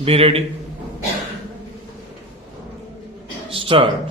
Be ready. Start.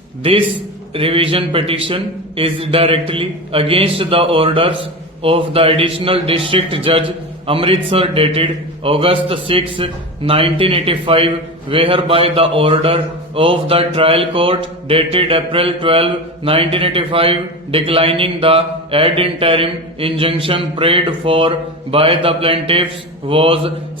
This revision petition is directly against the orders of the Additional District Judge Amritsar dated August 6, 1985, whereby the order of the trial court dated April 12, 1985, declining the ad interim injunction prayed for by the plaintiffs was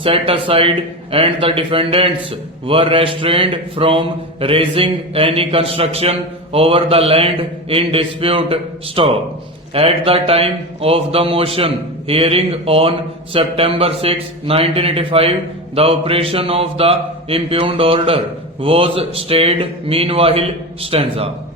set aside and the defendants were restrained from raising any construction over the land in dispute. Stop. At the time of the motion hearing on September 6, 1985, the operation of the impugned order was stayed. Meanwhile, stanza.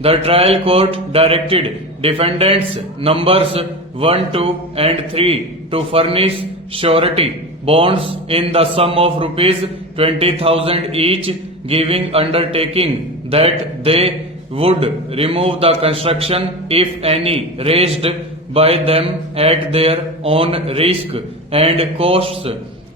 The trial court directed defendants numbers 1, 2 and 3 to furnish surety bonds in the sum of rupees 20,000 each, giving undertaking that they would remove the construction, if any, raised by them at their own risk and costs,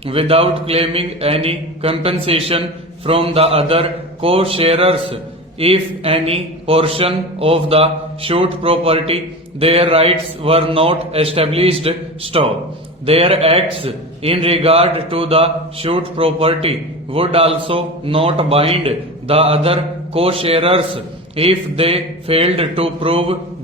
without claiming any compensation from the other co-sharers. If any portion of the suit property, their rights were not established. Stop. Their acts in regard to the suit property would also not bind the other co-sharers if they failed to prove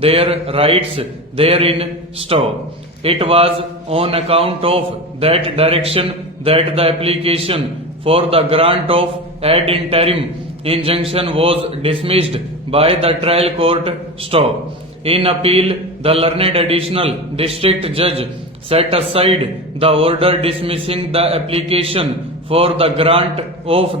their rights therein. Stop. It was on account of that direction that the application for the grant of ad interim injunction was dismissed by the trial court. Stop. In appeal, the learned additional district judge set aside the order dismissing the application for the grant of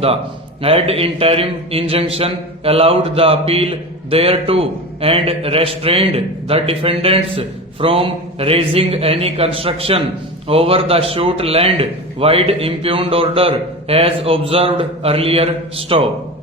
the ad interim injunction, allowed the appeal thereto, and restrained the defendants from raising any construction over the suit land wide impugned order as observed earlier. Stop.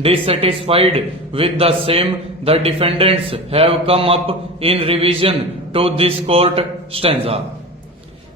Dissatisfied with the same, the defendants have come up in revision to this court. Stanza.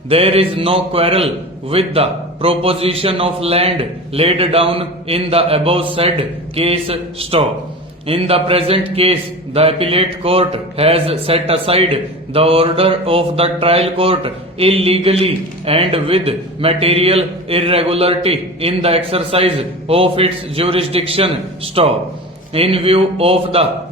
There is no quarrel with the proposition of land laid down in the above said case. Stop. In the present case, the appellate court has set aside the order of the trial court illegally and with material irregularity in the exercise of its jurisdiction. Stop. In view of the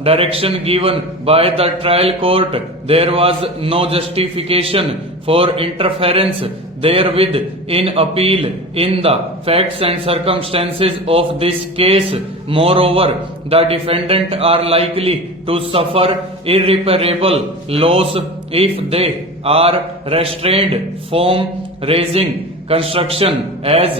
direction given by the trial court, there was no justification for interference therewith in appeal in the facts and circumstances of this case. Moreover, the defendant are likely to suffer irreparable loss if they are restrained from raising construction as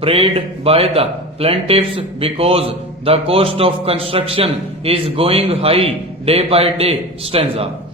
prayed by the plaintiffs, because the cost of construction is going high day by day. Stanza.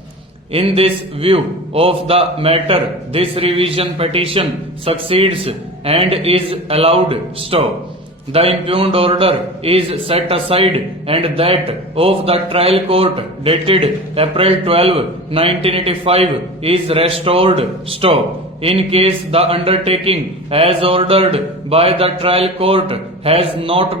In this view of the matter, this revision petition succeeds and is allowed. Stop. The impugned order is set aside and that of the trial court dated April 12, 1985 is restored. Stop. In case the undertaking as ordered by the trial court has not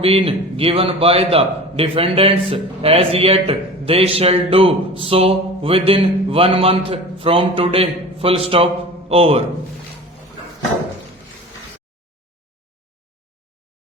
been given by the defendants as yet, they shall do so within 1 month from today. Full stop. Over.